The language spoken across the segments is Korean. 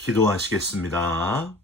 기도하시겠습니다.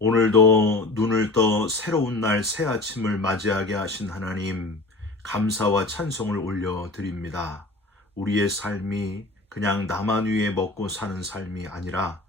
오늘도 눈을 떠 새로운 날 새 아침을 맞이하게 하신 하나님, 감사와 찬송을 올려드립니다. 우리의 삶이 그냥 나만 위에 먹고 사는 삶이 아니라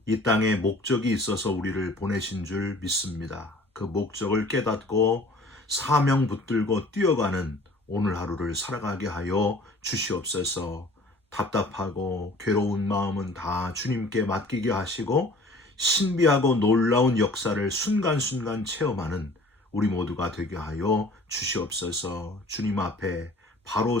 이 땅에 목적이 있어서 우리를 보내신 줄 믿습니다. 그 목적을 깨닫고 사명 붙들고 뛰어가는 오늘 하루를 살아가게 하여 주시옵소서. 답답하고 괴로운 마음은 다 주님께 맡기게 하시고 신비하고 놀라운 역사를 순간순간 체험하는 우리 모두가 되게 하여 주시옵소서. 주님 앞에 바로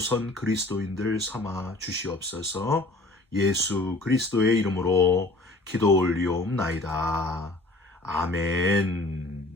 선 그리스도인들 삼아 주시옵소서. 예수 그리스도의 이름으로 기도 올리옵나이다. 아멘.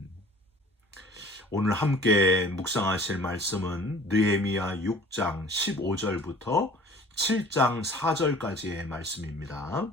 오늘 함께 묵상하실 말씀은 느헤미야 6장 15절부터 7장 4절까지의 말씀입니다.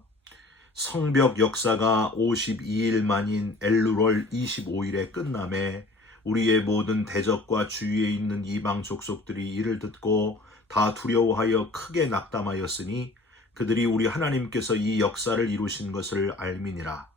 성벽 역사가 52일 만인 엘루월 25일에 끝남에 우리의 모든 대적과 주위에 있는 이방 족속들이 이를 듣고 다 두려워하여 크게 낙담하였으니 그들이 우리 하나님께서 이 역사를 이루신 것을 알미니라.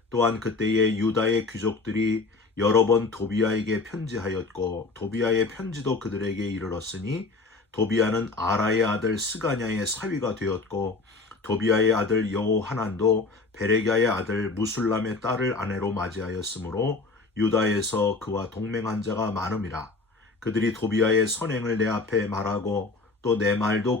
또한 그때에 유다의 귀족들이 여러 번 도비아에게 편지하였고 도비아의 편지도 그들에게 이르렀으니 도비아는 아라의 아들 스가냐의 사위가 되었고 도비아의 아들 여호하난도 베레갸의 아들 무술람의 딸을 아내로 맞이하였으므로 유다에서 그와 동맹한 자가 많음이라. 그들이 도비아의 선행을 내 앞에 말하고 또 내 말도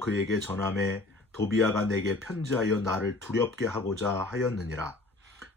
그에게 전하매 도비아가 내게 편지하여 나를 두렵게 하고자 하였느니라.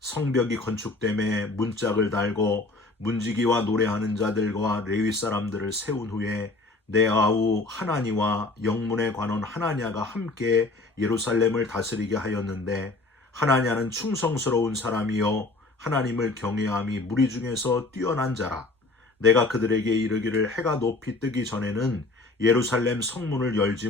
성벽이 건축됨에 문짝을 달고 문지기와 노래하는 자들과 레위 사람들을 세운 후에 내 아우 하나니와 영문의 관원 하나냐가 함께 예루살렘을 다스리게 하였는데 하나냐는 충성스러운 사람이요 하나님을 경외함이 무리 중에서 뛰어난 자라. 내가 그들에게 이르기를 해가 높이 뜨기 전에는 예루살렘 성문을 열지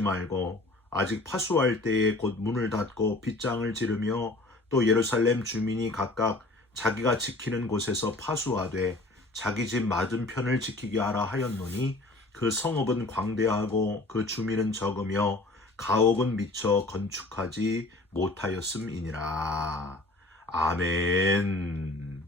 말고 아직 파수할 때에 곧 문을 닫고 빗장을 지르며 또 예루살렘 주민이 각각 자기가 지키는 곳에서 파수하되 자기 집 맞은편을 지키게 하라 하였노니 그 성읍은 광대하고 그 주민은 적으며 가옥은 미처 건축하지 못하였음이니라. 아멘.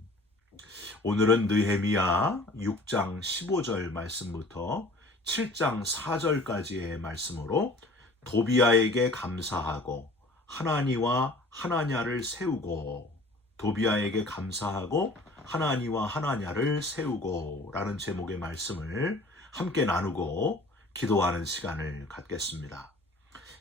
오늘은 느헤미야 6장 15절 말씀부터 7장 4절까지의 말씀으로 도비아에게 감사하고 하나니와 하나냐를 세우고 도비아에게 감사하고 하나니와 하나냐를 세우고 라는 제목의 말씀을 함께 나누고 기도하는 시간을 갖겠습니다.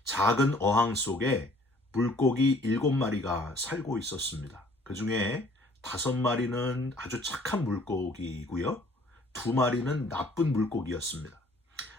작은 어항 속에 물고기 7마리가 살고 있었습니다. 그 중에 5마리는 아주 착한 물고기이고요. 2마리는 나쁜 물고기였습니다.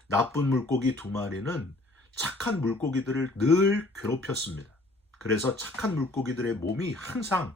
나쁜 물고기 2마리는 착한 물고기들을 늘 괴롭혔습니다. 그래서 착한 물고기들의 몸이 항상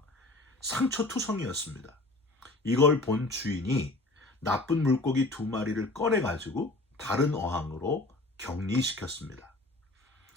상처투성이었습니다. 이걸 본 주인이 나쁜 물고기 2마리를 꺼내가지고 다른 어항으로 격리시켰습니다.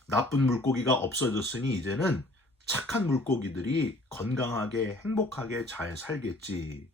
나쁜 물고기가 없어졌으니 이제는 착한 물고기들이 건강하게 행복하게 잘 살겠지.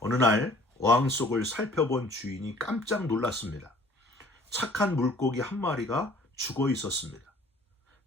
어느 날 어항 속을 살펴본 주인이 깜짝 놀랐습니다. 착한 물고기 1마리가 죽어 있었습니다.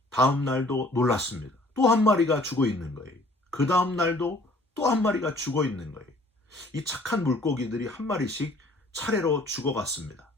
다음 날도 놀랐습니다. 또 1마리가 죽어 있는 거예요. 그 다음 날도 또 1마리가 죽어 있는 거예요. 이 착한 물고기들이 1마리씩 차례로 죽어갔습니다.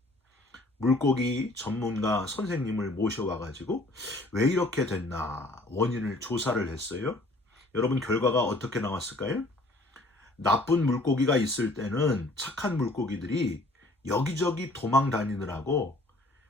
물고기 전문가 선생님을 모셔와가지고 왜 이렇게 됐나 원인을 조사를 했어요. 여러분 결과가 어떻게 나왔을까요? 나쁜 물고기가 있을 때는 착한 물고기들이 여기저기 도망 다니느라고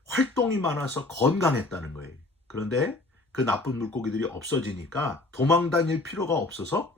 활동이 많아서 건강했다는 거예요. 그런데 그 나쁜 물고기들이 없어지니까 도망 다닐 필요가 없어서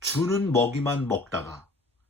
주는 먹이만 먹다가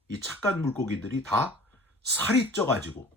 이 착한 물고기들이 다 살이 쪄가지고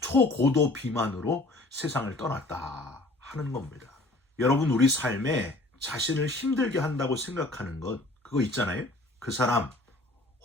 초고도 비만으로 세상을 떠났다 하는 겁니다. 여러분 우리 삶에 자신을 힘들게 한다고 생각하는 것 그거 있잖아요. 그 사람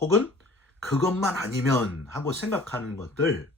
혹은 그것만 아니면 하고 생각하는 것들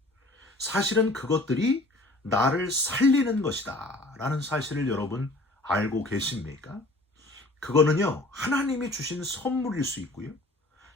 사실은 그것들이 나를 살리는 것이다 라는 사실을 여러분 알고 계십니까? 그거는요 하나님이 주신 선물일 수 있고요.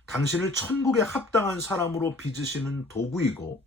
당신을 천국에 합당한 사람으로 빚으시는 도구이고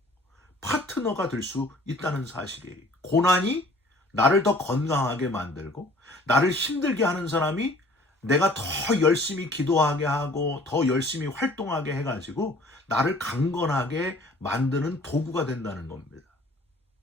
파트너가 될 수 있다는 사실이에요. 고난이 나를 더 건강하게 만들고 나를 힘들게 하는 사람이 내가 더 열심히 기도하게 하고 더 열심히 활동하게 해가지고 나를 강건하게 만드는 도구가 된다는 겁니다.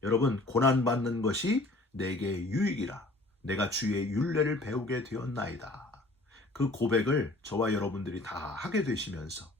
여러분, 고난받는 것이 내게 유익이라 내가 주의 율례를 배우게 되었나이다. 그 고백을 저와 여러분들이 다 하게 되시면서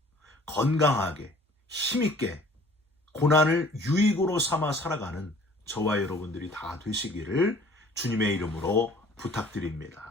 건강하게 힘있게 고난을 유익으로 삼아 살아가는 저와 여러분들이 다 되시기를 주님의 이름으로 부탁드립니다.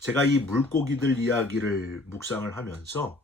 제가 이 물고기들 이야기를 묵상을 하면서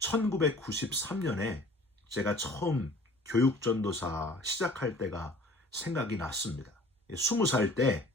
1993년에 제가 처음 교육전도사 시작할 때가 생각이 났습니다. 20살 때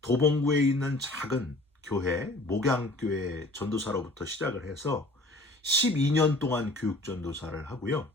도봉구에 있는 작은 교회, 목양교회 전도사로부터 시작을 해서 12년 동안 교육전도사를 하고요.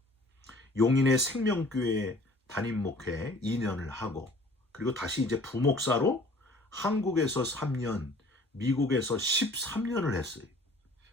용인의 생명교회 담임목회 2년을 하고, 그리고 다시 이제 부목사로 한국에서 3년, 미국에서 13년을 했어요.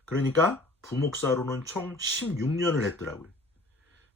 그러니까 부목사로는 총 16년을 했더라고요.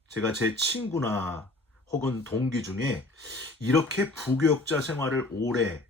제가 제 친구나 혹은 동기 중에 이렇게 부교육자 생활을 오래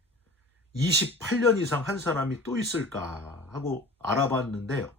28년 이상 한 사람이 또 있을까 하고 알아봤는데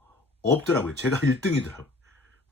없더라고요. 제가 1등이더라고요.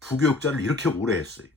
부교육자를 이렇게 오래 했어요.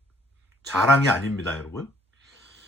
자랑이 아닙니다, 여러분.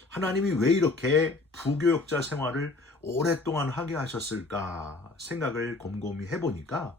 하나님이 왜 이렇게 부교육자 생활을 오랫동안 하게 하셨을까 생각을 곰곰이 해보니까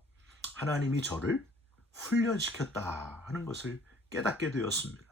하나님이 저를 훈련시켰다 하는 것을 깨닫게 되었습니다.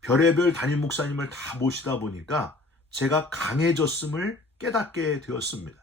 별의별 담임 목사님을 다 모시다 보니까 제가 강해졌음을 깨닫게 되었습니다.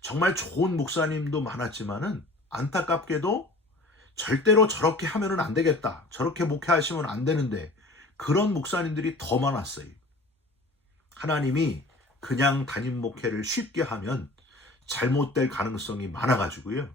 정말 좋은 목사님도 많았지만은 안타깝게도 절대로 저렇게 하면은 안 되겠다, 저렇게 목회하시면 안 되는데, 그런 목사님들이 더 많았어요. 하나님이 그냥 담임 목회를 쉽게 하면 잘못될 가능성이 많아가지고요,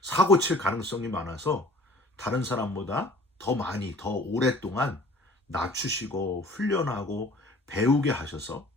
사고 칠 가능성이 많아서 다른 사람보다 더 많이, 더 오랫동안 낮추시고 훈련하고 배우게 하셔서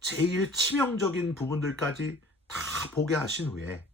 제일 치명적인 부분들까지 다 보게 하신 후에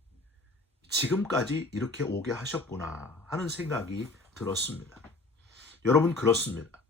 지금까지 이렇게 오게 하셨구나 하는 생각이 들었습니다. 여러분, 그렇습니다.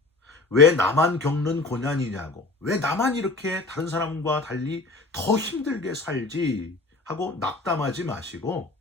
왜 나만 겪는 고난이냐고, 왜 나만 이렇게 다른 사람과 달리 더 힘들게 살지 하고 낙담하지 마시고,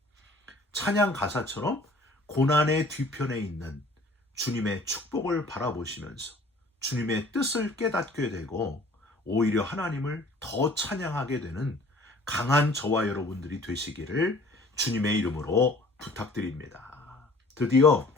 찬양 가사처럼 고난의 뒤편에 있는 주님의 축복을 바라보시면서 주님의 뜻을 깨닫게 되고 오히려 하나님을 더 찬양하게 되는 강한 저와 여러분들이 되시기를 주님의 이름으로 부탁드립니다. 드디어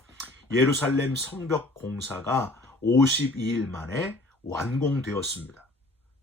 예루살렘 성벽 공사가 52일 만에 완공되었습니다.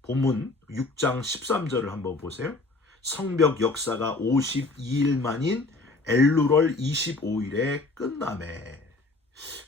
본문 6장 13절을 한번 보세요. 성벽 역사가 52일 만인 엘루월 25일에 끝나매.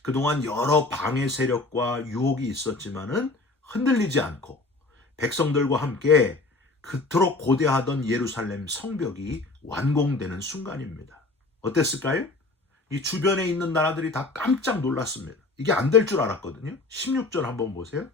그동안 여러 방해 세력과 유혹이 있었지만은 흔들리지 않고 백성들과 함께 그토록 고대하던 예루살렘 성벽이 완공되는 순간입니다. 어땠을까요? 이 주변에 있는 나라들이 다 깜짝 놀랐습니다. 이게 안 될 줄 알았거든요. 16절 한번 보세요.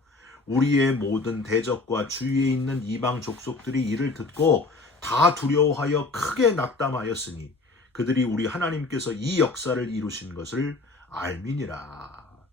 우리의 모든 대적과 주위에 있는 이방 족속들이 이를 듣고 다 두려워하여 크게 낙담하였으니 그들이 우리 하나님께서 이 역사를 이루신 것을 알미니라.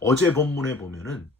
어제 본문에 보면은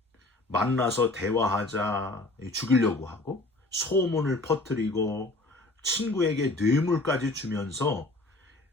만나서 대화하자 죽이려고 하고 소문을 퍼뜨리고 친구에게 뇌물까지 주면서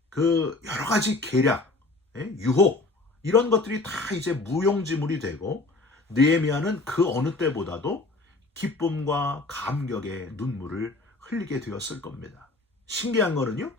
그 여러 가지 계략, 유혹, 이런 것들이 다 이제 무용지물이 되고 느헤미야는 그 어느 때보다도 기쁨과 감격의 눈물을 흘리게 되었을 겁니다. 신기한 거는요,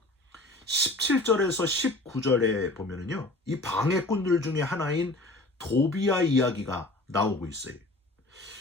17절에서 19절에 보면은요, 이 방해꾼들 중에 하나인 도비야 이야기가 나오고 있어요.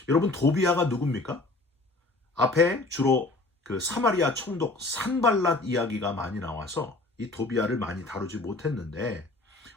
여러분, 도비야가 누굽니까? 앞에 주로 그 사마리아 총독 산발랏 이야기가 많이 나와서 이 도비야를 많이 다루지 못했는데,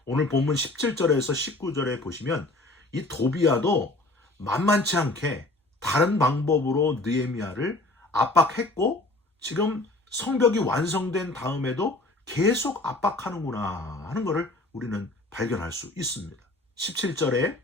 오늘 본문 17절에서 19절에 보시면 이 도비야도 만만치 않게 다른 방법으로 느헤미야를 압박했고 지금 성벽이 완성된 다음에도 계속 압박하는구나 하는 것을 우리는 발견할 수 있습니다. 17절에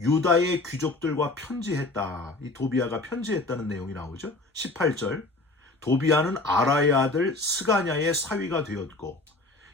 유다의 귀족들과 편지했다. 이 도비야가 편지했다는 내용이 나오죠. 18절, 도비야는 아라의 아들 스가냐의 사위가 되었고,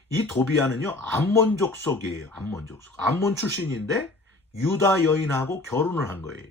이 도비야는요 암몬 족속이에요. 암몬 족속, 암몬 출신인데 유다 여인하고 결혼을 한 거예요.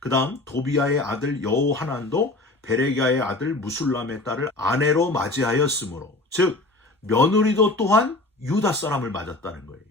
그 다음 도비야의 아들 여호하난도 베레기야의 아들 무술람의 딸을 아내로 맞이하였으므로, 즉 며느리도 또한 유다 사람을 맞았다는 거예요.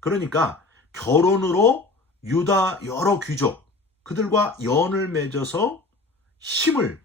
그러니까 결혼으로 유다 여러 귀족 그들과 연을 맺어서 힘을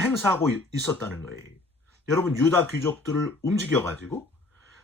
행사하고 있었다는 거예요. 여러분, 유다 귀족들을 움직여가지고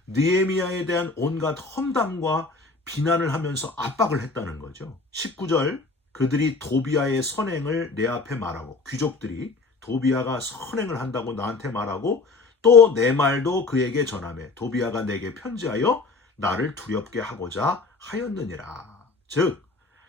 느헤미야에 대한 온갖 험담과 비난을 하면서 압박을 했다는 거죠. 19절, 그들이 도비아의 선행을 내 앞에 말하고, 귀족들이 도비아가 선행을 한다고 나한테 말하고 또 내 말도 그에게 전하며 도비아가 내게 편지하여 나를 두렵게 하고자 하였느니라. 즉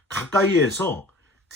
가까이에서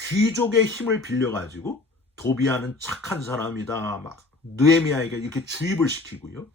귀족의 힘을 빌려가지고 도비아는 착한 사람이다 막 느헤미야에게 이렇게 주입을 시키고요,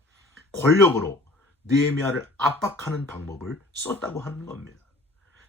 권력으로 느헤미야를 압박하는 방법을 썼다고 하는 겁니다.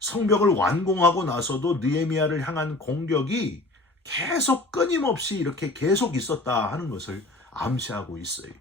성벽을 완공하고 나서도 느헤미야를 향한 공격이 계속 끊임없이 이렇게 계속 있었다 하는 것을 암시하고 있어요.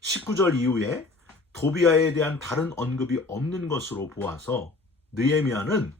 19절 이후에 도비아에 대한 다른 언급이 없는 것으로 보아서 느헤미야는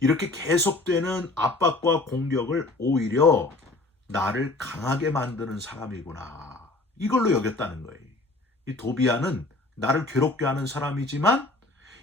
이렇게 계속되는 압박과 공격을 오히려 나를 강하게 만드는 사람이구나, 이걸로 여겼다는 거예요. 이 도비아는 나를 괴롭게 하는 사람이지만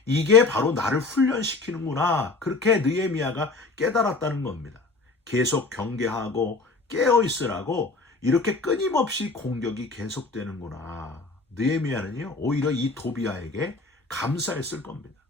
이게 바로 나를 훈련시키는구나, 그렇게 느헤미야가 깨달았다는 겁니다. 계속 경계하고 깨어있으라고 이렇게 끊임없이 공격이 계속되는구나. 느헤미야는요, 오히려 이 도비아에게 감사했을 겁니다.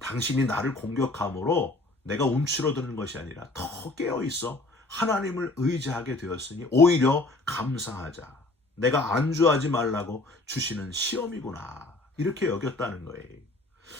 당신이 나를 공격함으로 내가 움츠러드는 것이 아니라 더 깨어있어 하나님을 의지하게 되었으니 오히려 감사하자. 내가 안주하지 말라고 주시는 시험이구나, 이렇게 여겼다는 거예요.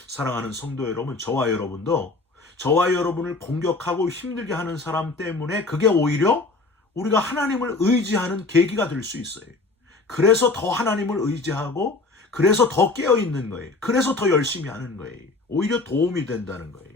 사랑하는 성도 여러분, 저와 여러분도 저와 여러분을 공격하고 힘들게 하는 사람 때문에 그게 오히려 우리가 하나님을 의지하는 계기가 될 수 있어요. 그래서 더 하나님을 의지하고, 그래서 더 깨어있는 거예요. 그래서 더 열심히 하는 거예요. 오히려 도움이 된다는 거예요.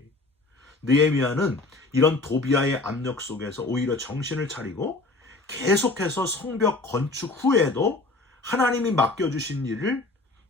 느헤미야는 이런 도비아의 압력 속에서 오히려 정신을 차리고 계속해서 성벽 건축 후에도 하나님이 맡겨주신 일을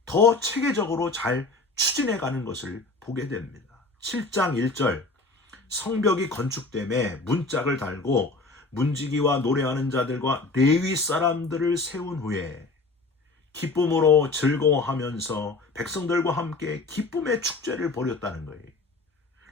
더 체계적으로 잘 추진해가는 것을 보게 됩니다. 7장 1절, 성벽이 건축됨에 문짝을 달고 문지기와 노래하는 자들과 레위 사람들을 세운 후에 기쁨으로 즐거워하면서 백성들과 함께 기쁨의 축제를 벌였다는 거예요.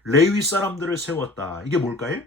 레위 사람들을 세웠다. 이게 뭘까요?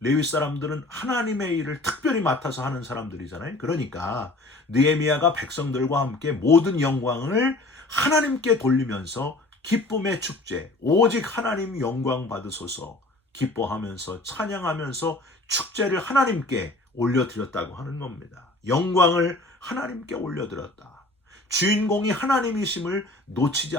레위 사람들은 하나님의 일을 특별히 맡아서 하는 사람들이잖아요. 그러니까 느헤미야가 백성들과 함께 모든 영광을 하나님께 돌리면서 기쁨의 축제, 오직 하나님 영광 받으소서 기뻐하면서 찬양하면서 축제를 하나님께 올려드렸다고 하는 겁니다. 영광을 하나님께 올려드렸다. 주인공이 하나님이심을 놓치지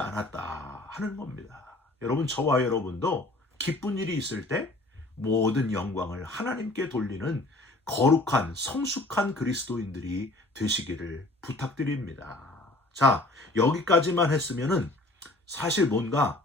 않았다 하는 겁니다. 여러분, 저와 여러분도 기쁜 일이 있을 때 모든 영광을 하나님께 돌리는 거룩한 성숙한 그리스도인들이 되시기를 부탁드립니다. 자, 여기까지만 했으면은 사실 뭔가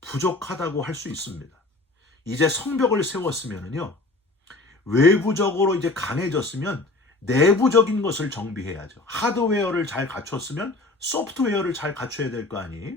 부족하다고 할 수 있습니다. 이제 성벽을 세웠으면은요, 외부적으로 이제 강해졌으면 내부적인 것을 정비해야죠. 하드웨어를 잘 갖췄으면 소프트웨어를 잘 갖춰야 될 거 아니에요?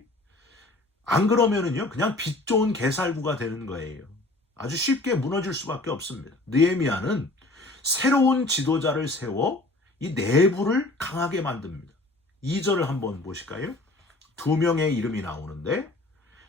안 그러면은요, 그냥 빛 좋은 개살구가 되는 거예요. 아주 쉽게 무너질 수밖에 없습니다. 느헤미야는 새로운 지도자를 세워 이 내부를 강하게 만듭니다. 2절을 한번 보실까요? 두 명의 이름이 나오는데,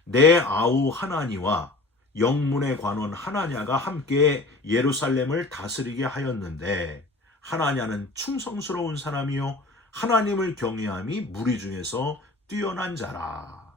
내 아우 하나니와 영문의 관원 하나냐가 함께 예루살렘을 다스리게 하였는데, 하나냐는 충성스러운 사람이요 하나님을 경외함이 무리 중에서 뛰어난 자라.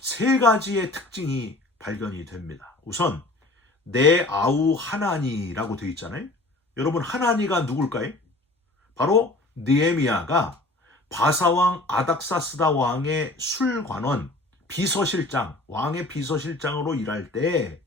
세 가지의 특징이 발견이 됩니다. 우선 내 아우 하나니라고 되어 있잖아요. 여러분, 하나니가 누굴까요? 바로 느헤미야가 바사왕 아닥사스다 왕의 술관원, 비서실장, 왕의 비서실장으로 일할 때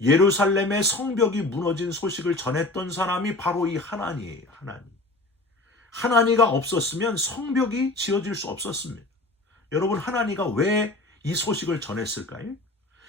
예루살렘의 성벽이 무너진 소식을 전했던 사람이 바로 이 하나니예요. 하나니가 없었으면 성벽이 지어질 수 없었습니다. 여러분, 하나니가 왜 이 소식을 전했을까요?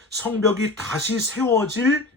성벽이 다시 세워질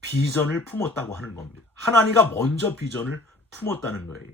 비전을 품었다고 하는 겁니다. 하나니가 먼저 비전을 품었다는 거예요.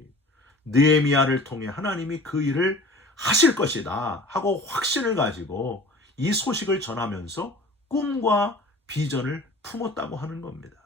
느헤미야를 통해 하나님이 그 일을 하실 것이다 하고 확신을 가지고 이 소식을 전하면서 꿈과 비전을 품었다고 하는 겁니다.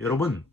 여러분,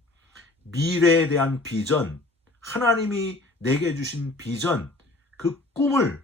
미래에 대한 비전, 하나님이 내게 주신 비전, 그 꿈을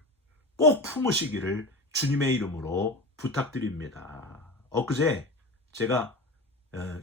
꼭 품으시기를 주님의 이름으로 부탁드립니다. 엊그제 제가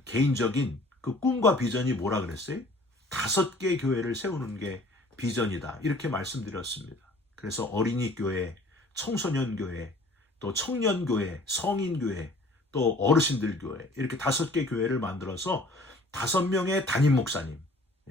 개인적인 그 꿈과 비전이 뭐라 그랬어요? 5개 교회를 세우는 게 비전이다, 이렇게 말씀드렸습니다. 그래서 어린이 교회, 청소년 교회, 또 청년 교회, 성인 교회, 또 어르신들 교회, 이렇게 5개 교회를 만들어서 5명의 담임 목사님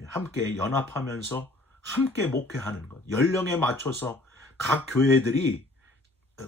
함께 연합하면서 함께 목회하는 것, 연령에 맞춰서 각 교회들이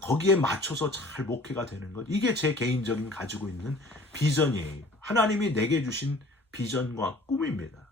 거기에 맞춰서 잘 목회가 되는 것, 이게 제 개인적인 가지고 있는 비전이에요. 하나님이 내게 주신 비전과 꿈입니다.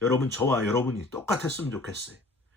여러분, 저와 여러분이 똑같았으면 좋겠어요.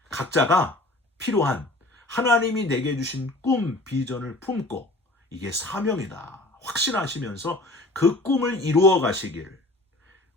각자가 필요한 하나님이 내게 주신 꿈, 비전을 품고 이게 사명이다 확신하시면서 그 꿈을 이루어 가시기를,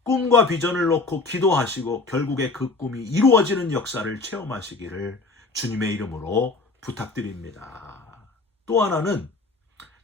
꿈과 비전을 놓고 기도하시고 결국에 그 꿈이 이루어지는 역사를 체험하시기를 주님의 이름으로 부탁드립니다. 또 하나는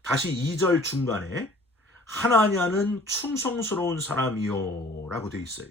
다시 2절 중간에 하나냐는 충성스러운 사람이요 라고 되어 있어요.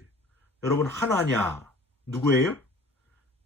여러분, 하나냐 누구예요?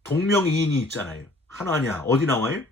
동명이인이 있잖아요. 하나냐 어디 나와요?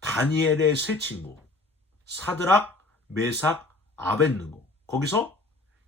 다니엘의 세 친구 사드락, 메삭, 아벳느고. 거기서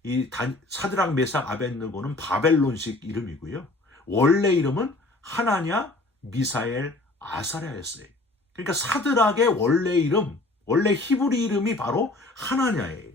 이 사드락, 메삭, 아벳느고는 바벨론식 이름이고요. 원래 이름은 하나냐, 미사엘, 아사랴였어요. 그러니까 사드락의 원래 이름, 원래 히브리 이름이 바로 하나냐예요.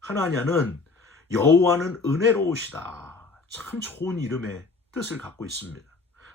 하나냐는 여호와는 은혜로우시다. 참 좋은 이름의 뜻을 갖고 있습니다.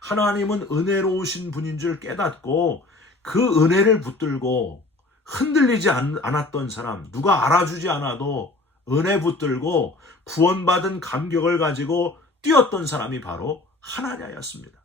하나님은 은혜로우신 분인 줄 깨닫고 그 은혜를 붙들고 흔들리지 않았던 사람, 누가 알아주지 않아도 은혜 붙들고 구원받은 감격을 가지고 뛰었던 사람이 바로 하나냐였습니다.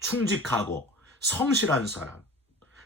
충직하고 성실한 사람,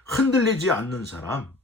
흔들리지 않는 사람.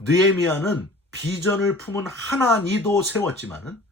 느헤미야는 비전을 품은 하나니도 세웠지만은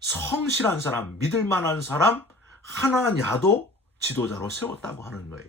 성실한 사람, 믿을 만한 사람 하나냐도 지도자로 세웠다고 하는 거예요.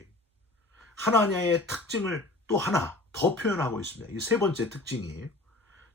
하나냐의 특징을 또 하나 더 표현하고 있습니다. 이 세 번째 특징이에요.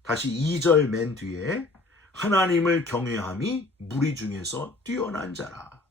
다시 2절 맨 뒤에 하나님을 경외함이 무리 중에서 뛰어난 자라.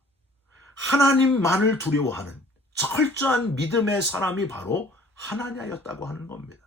하나님만을 두려워하는 철저한 믿음의 사람이 바로 하나냐였다고 하는 겁니다.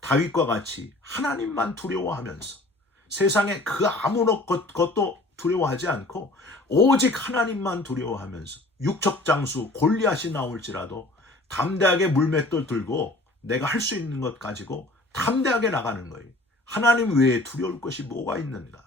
다윗과 같이 하나님만 두려워하면서 세상에 그 아무런 것도 두려워하지 않고 오직 하나님만 두려워하면서 육척 장수 골리앗이 나올지라도 담대하게 물맷돌 들고 내가 할 수 있는 것 가지고 담대하게 나가는 거예요. 하나님 외에 두려울 것이 뭐가 있는가?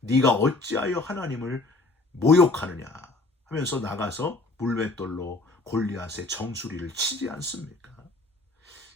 네가 어찌하여 하나님을 모욕하느냐 하면서 나가서 물맷돌로 골리앗의 정수리를 치지 않습니까?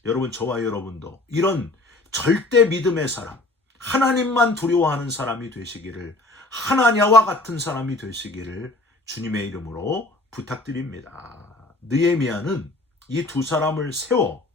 여러분, 저와 여러분도 이런 절대 믿음의 사람, 하나님만 두려워하는 사람이 되시기를, 하나냐와 같은 사람이 되시기를 주님의 이름으로 부탁드립니다. 느헤미야는 이 두 사람을 세워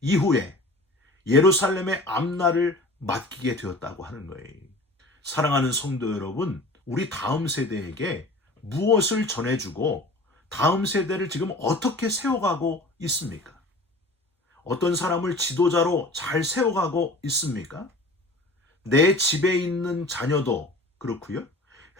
이후에 예루살렘의 앞날을 맡기게 되었다고 하는 거예요. 사랑하는 성도 여러분, 우리 다음 세대에게 무엇을 전해주고 다음 세대를 지금 어떻게 세워가고 있습니까? 어떤 사람을 지도자로 잘 세워가고 있습니까? 내 집에 있는 자녀도 그렇고요.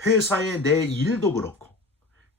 회사의 내 일도 그렇고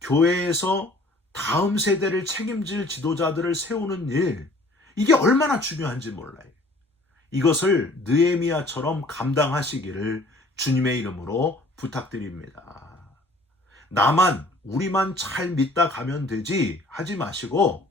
교회에서 다음 세대를 책임질 지도자들을 세우는 일, 이게 얼마나 중요한지 몰라요. 이것을 느헤미야처럼 감당하시기를 주님의 이름으로 부탁드립니다. 우리만 잘 믿다 가면 되지 하지 마시고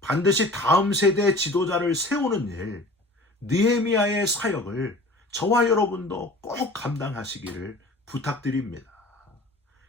반드시 다음 세대 지도자를 세우는 일, 느헤미야의 사역을 저와 여러분도 꼭 감당하시기를 부탁드립니다.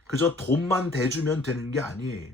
그저 돈만 대주면 되는 게 아니에요.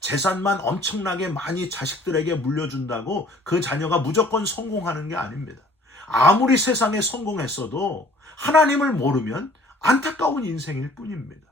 재산만 엄청나게 많이 자식들에게 물려준다고 그 자녀가 무조건 성공하는 게 아닙니다. 아무리 세상에 성공했어도 하나님을 모르면 안타까운 인생일 뿐입니다.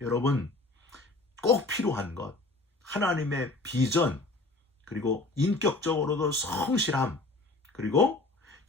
여러분, 꼭 필요한 것, 하나님의 비전, 그리고 인격적으로도 성실함, 그리고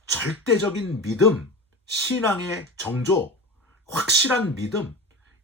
절대적인 믿음, 신앙의 정조, 확실한 믿음,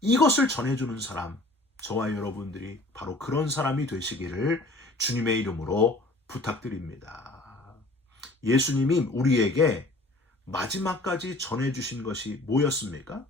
이것을 전해주는 사람, 저와 여러분들이 바로 그런 사람이 되시기를 주님의 이름으로 부탁드립니다. 예수님이 우리에게 마지막까지 전해주신 것이 뭐였습니까?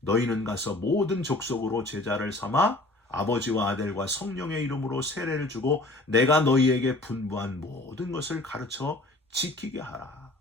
너희는 가서 모든 족속으로 제자를 삼아 아버지와 아들과 성령의 이름으로 세례를 주고 내가 너희에게 분부한 모든 것을 가르쳐 지키게 하라.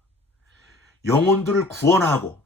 영혼들을 구원하고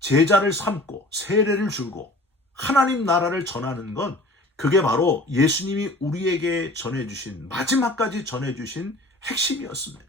제자를 삼고 세례를 주고 하나님 나라를 전하는 건 그게 바로 예수님이 우리에게 전해주신, 마지막까지 전해주신 핵심이었습니다.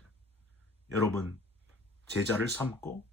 여러분, 제자를 삼고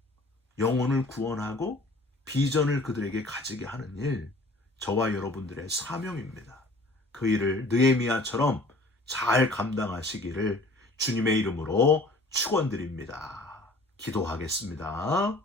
영혼을 구원하고 비전을 그들에게 가지게 하는 일, 저와 여러분들의 사명입니다. 그 일을 느헤미야처럼 잘 감당하시기를 주님의 이름으로 축원드립니다. 기도하겠습니다.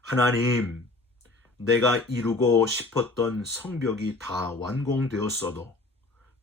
하나님, 내가 이루고 싶었던 성벽이 다 완공되었어도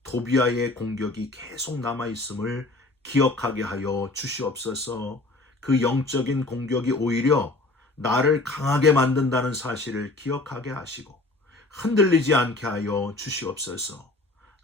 도비아의 공격이 계속 남아있음을 기억하게 하여 주시옵소서. 그 영적인 공격이 오히려 나를 강하게 만든다는 사실을 기억하게 하시고 흔들리지 않게 하여 주시옵소서.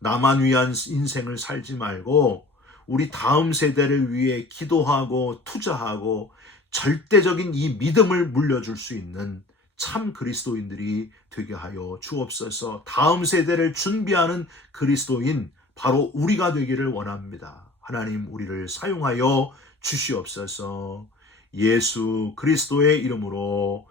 나만 위한 인생을 살지 말고 우리 다음 세대를 위해 기도하고 투자하고 절대적인 이 믿음을 물려줄 수 있는 참 그리스도인들이 되게 하여 주옵소서. 다음 세대를 준비하는 그리스도인, 바로 우리가 되기를 원합니다. 하나님, 우리를 사용하여 주시옵소서. 예수 그리스도의 이름으로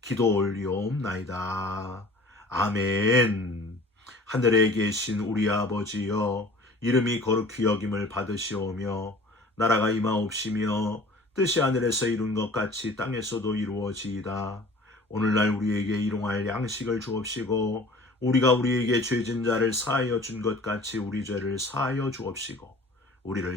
기도 올리옵나이다. 아멘. 하늘에 계신 우리 아버지여, 이름이 거룩히 여김을 받으시오며 나라가 임하옵시며 뜻이 하늘에서 이룬 것 같이 땅에서도 이루어지이다. 오늘날 우리에게 일용할 양식을 주옵시고 우리가 우리에게 죄진 자를 사하여 준 것 같이 우리 죄를 사하여 주옵시고 우리를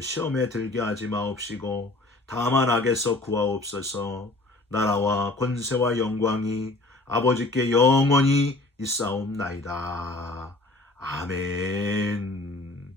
시험에 들게 하지 마옵시고 다만 악에서 구하옵소서. 나라와 권세와 영광이 아버지께 영원히 있사옵나이다. 아멘.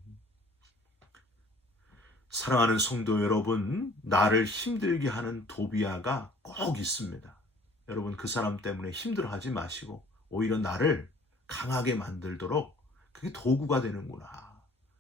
사랑하는 성도 여러분, 나를 힘들게 하는 도비아가 꼭 있습니다. 여러분, 그 사람 때문에 힘들어하지 마시고 오히려 나를 강하게 만들도록 그게 도구가 되는구나,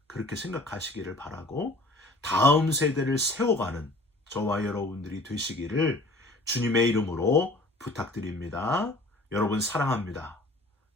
그렇게 생각하시기를 바라고, 다음 세대를 세워가는 저와 여러분들이 되시기를 주님의 이름으로 부탁드립니다. 여러분 사랑합니다.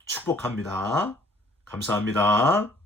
축복합니다. 감사합니다.